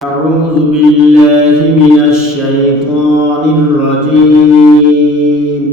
أعوذ بالله من الشيطان الرجيم.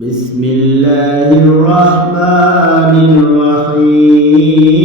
بسم الله الرحمن الرحيم.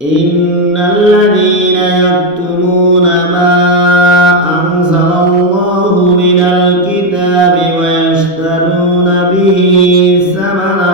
إن الذين يكتمون ما أنزل الله من الكتاب ويشترون به ثمنا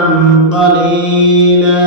قليلا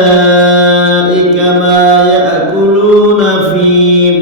أولئك ما يأكلون في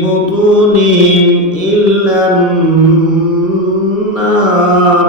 بطونهم إلا النار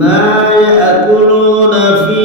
ما يأكلون في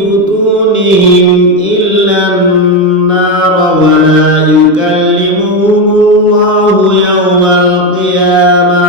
بطونهم إلا النار ولا يكلمهم الله يوم القيامة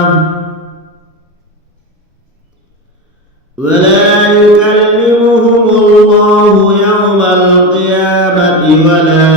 ولا يكلمهم الله يوم القيامة ولا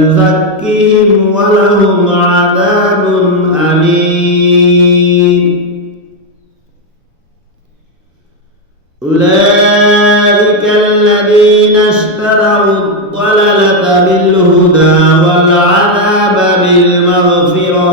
يزكيهم ولهم عذاب أليم. أولئك الذين اشتروا الضلالة بالهدى والعذاب بالمغفرة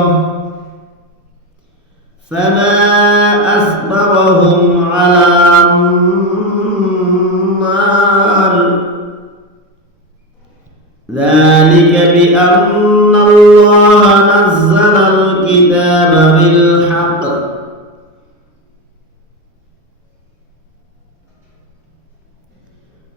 فما أصبرهم على النار ذلك بأن الله نزل الكتاب بالحق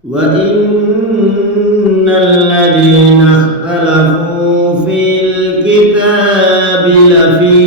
وإن الذين اختلفوا في الكتاب لفي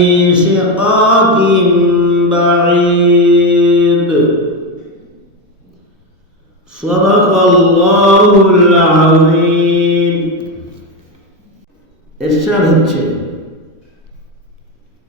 شقاق بعيد. صدق الله العظيم. ইরশাদ হচ্ছে,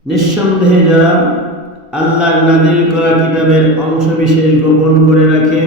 নিঃসন্দেহে যারা আল্লাহর নাযিল করা কিতাবের অংশ বিশেষ গোপন করে রাখে,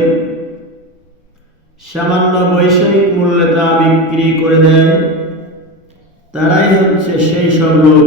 সামান্য বৈষয়িক মূল্যে তা বিক্রি করে দেয়, তারাই হচ্ছে সেই সব লোক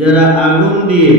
যারা আগুন দিয়ে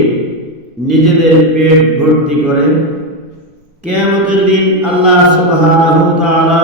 নিজেদের পেট ভর্তি করে। কিয়ামতের দিন আল্লাহ সুবহানাহু ওয়া তাআলা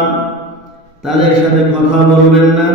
তাদের সাথে কথা বলবেন না,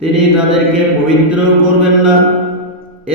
তিনি তাদেরকে পবিত্র করবেন না।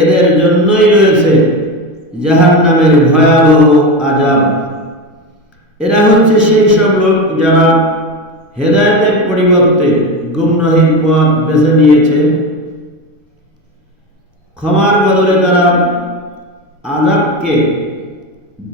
এদের জন্যই রয়েছে জাহান্নামের ভয়াবহ আযাব। এরা হচ্ছে সেই সব লোক যারা হেদায়েতের পরিবর্তে গুমরাহির পথ বেছে নিয়েছে। ক্ষমার বদলে তারা আযাবকে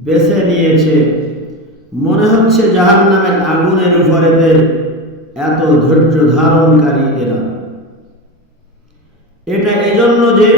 বেছে নিয়েছে। মনে হচ্ছে জাহান্নামের আগুনের উপর এদের এত ধৈর্য ধারণকারী এরা। এটা এজন্য যে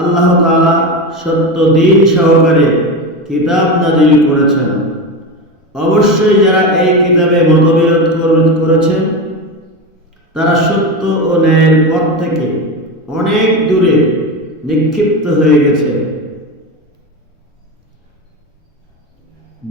আল্লাহ তাআলা সত্য দ্বীন সহকারে কিতাব নাযিল করেছেন। অবশ্যই যারা এই কিতাবে মতবিরোধ করেছে তারা সত্য ও ন্যায়ের পথ থেকে অনেক দূরে নিক্ষিপ্ত হয়ে গেছে।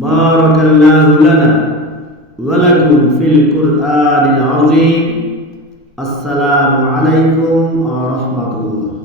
বারাকাল্লাহু লানা ওয়া লাকুম ফিল কুরআনিল আযীম। আসসালামু আলাইকুম ওয়া রাহমাতুল্লাহ।